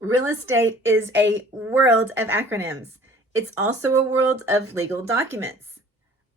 Real estate is a world of acronyms. It's also a world of legal documents.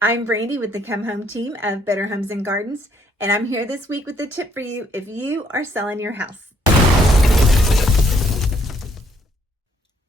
I'm Brandy with the Come Home team of Better Homes and Gardens, and I'm here this week with a tip for you if you are selling your house.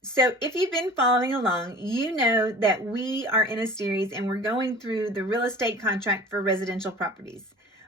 So if you've been following along, you know that we are in a series and we're going through the real estate contract for residential properties.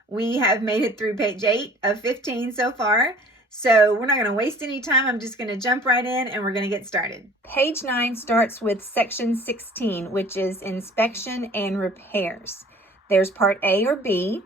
We have made it through page 8 of 15 so far. So we're not going to waste any time. I'm just going to jump right in and we're going to get started. Page 9 starts with section 16, which is inspection and repairs. There's part A or B,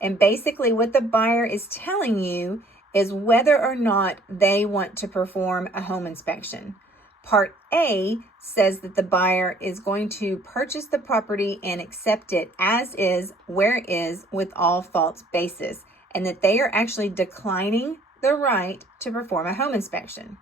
and basically what the buyer is telling you is whether or not they want to perform a home inspection. Part A says that the buyer is going to purchase the property and accept it as is, where it is, with all faults basis, and that they are actually declining the right to perform a home inspection.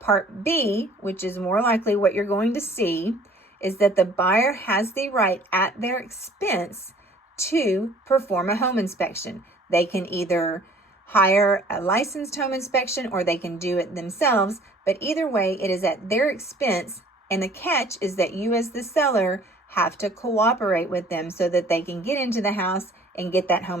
Part B, which is more likely what you're going to see, is that the buyer has the right at their expense to perform a home inspection. They can either hire a licensed home inspection or they can do it themselves, but either way, it is at their expense, and the catch is that you as the seller have to cooperate with them so that they can get into the house and get that home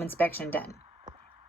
inspection done.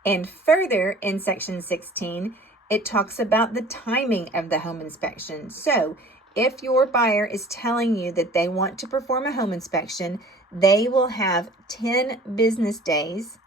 And further, in section 16, it talks about the timing of the home inspection. So if your buyer is telling you that they want to perform a home inspection, they will have 10 business days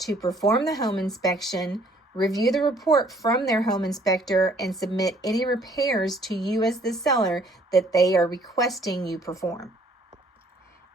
to perform the home inspection, review the report from their home inspector, and submit any repairs to you as the seller that they are requesting you perform.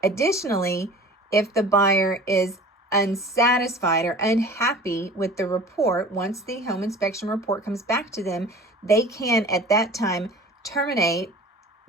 Additionally, if the buyer is unsatisfied or unhappy with the report, once the home inspection report comes back to them, they can at that time terminate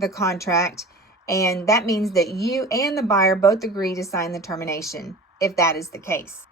the contract, and that means that you and the buyer both agree to sign the termination if that is the case.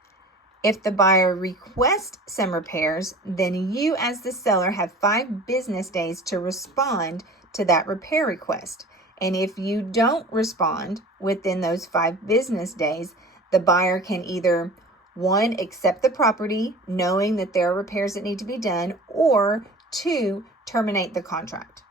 If the buyer requests some repairs, then you as the seller have 5 business days to respond to that repair request. And if you don't respond within those 5 business days, the buyer can either, 1, accept the property knowing that there are repairs that need to be done, or 2, terminate the contract.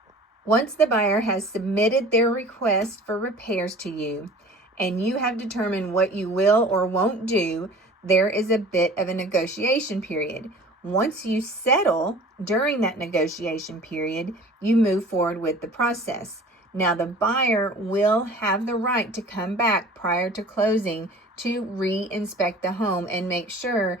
Once the buyer has submitted their request for repairs to you, and you have determined what you will or won't do, there is a bit of a negotiation period. Once you settle during that negotiation period, you move forward with the process. Now, the buyer will have the right to come back prior to closing to re-inspect the home and make sure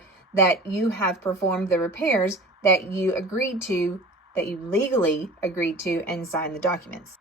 that you have performed the repairs that you agreed to, that you legally agreed to, and signed the documents.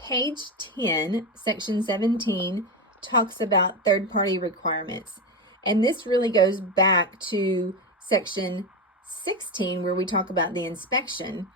Page 10, section 17, talks about third-party requirements. And this really goes back to section 16 where we talk about the inspection.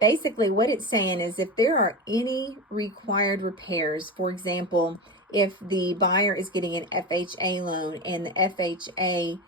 Basically, what it's saying is if there are any required repairs, for example, if the buyer is getting an FHA loan and the FHA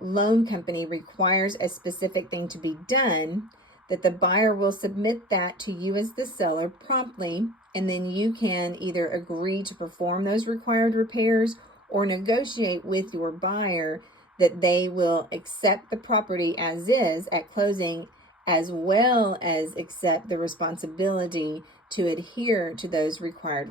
loan company requires a specific thing to be done, that the buyer will submit that to you as the seller promptly, and then you can either agree to perform those required repairs or negotiate with your buyer that they will accept the property as is at closing, as well as accept the responsibility to adhere to those required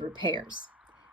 repairs.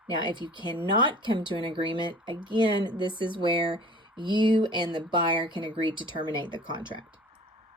Now, if you cannot come to an agreement, again, this is where you and the buyer can agree to terminate the contract.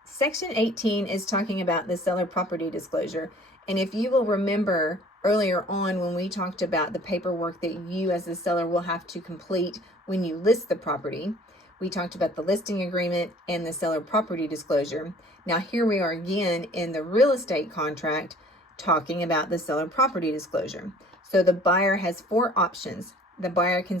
Section 18 is talking about the seller property disclosure. And if you will remember earlier on when we talked about the paperwork that you as the seller will have to complete when you list the property, we talked about the listing agreement and the seller property disclosure. Now here we are again in the real estate contract talking about the seller property disclosure. So the buyer has 4 options. The buyer can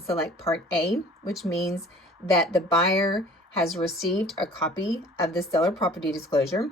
select Part A, which means that the buyer has received a copy of the seller property disclosure.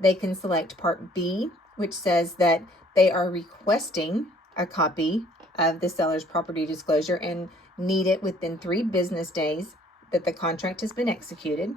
They can select Part B, which says that they are requesting a copy of the seller's property disclosure and need it within 3 business days that the contract has been executed.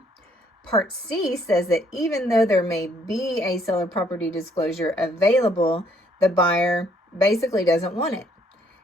Part C says that even though there may be a seller property disclosure available, the buyer basically doesn't want it.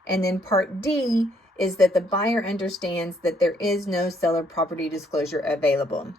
And then Part D is that the buyer understands that there is no seller property disclosure available.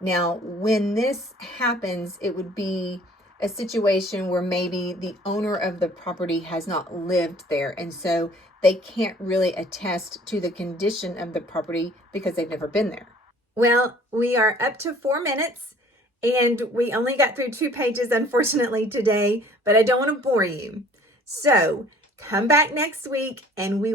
Now, when this happens, it would be a situation where maybe the owner of the property has not lived there, and so they can't really attest to the condition of the property because they've never been there. Well, we are up to 4 minutes, and we only got through 2 pages, unfortunately, today, but I don't want to bore you. So come back next week and we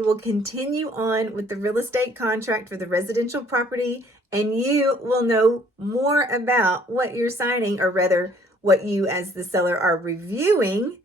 will continue on with the real estate contract for the residential property, and you will know more about what you're signing, or rather what you as the seller are reviewing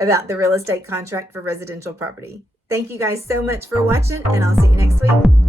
about the real estate contract for residential property. Thank you guys so much for watching, and I'll see you next week.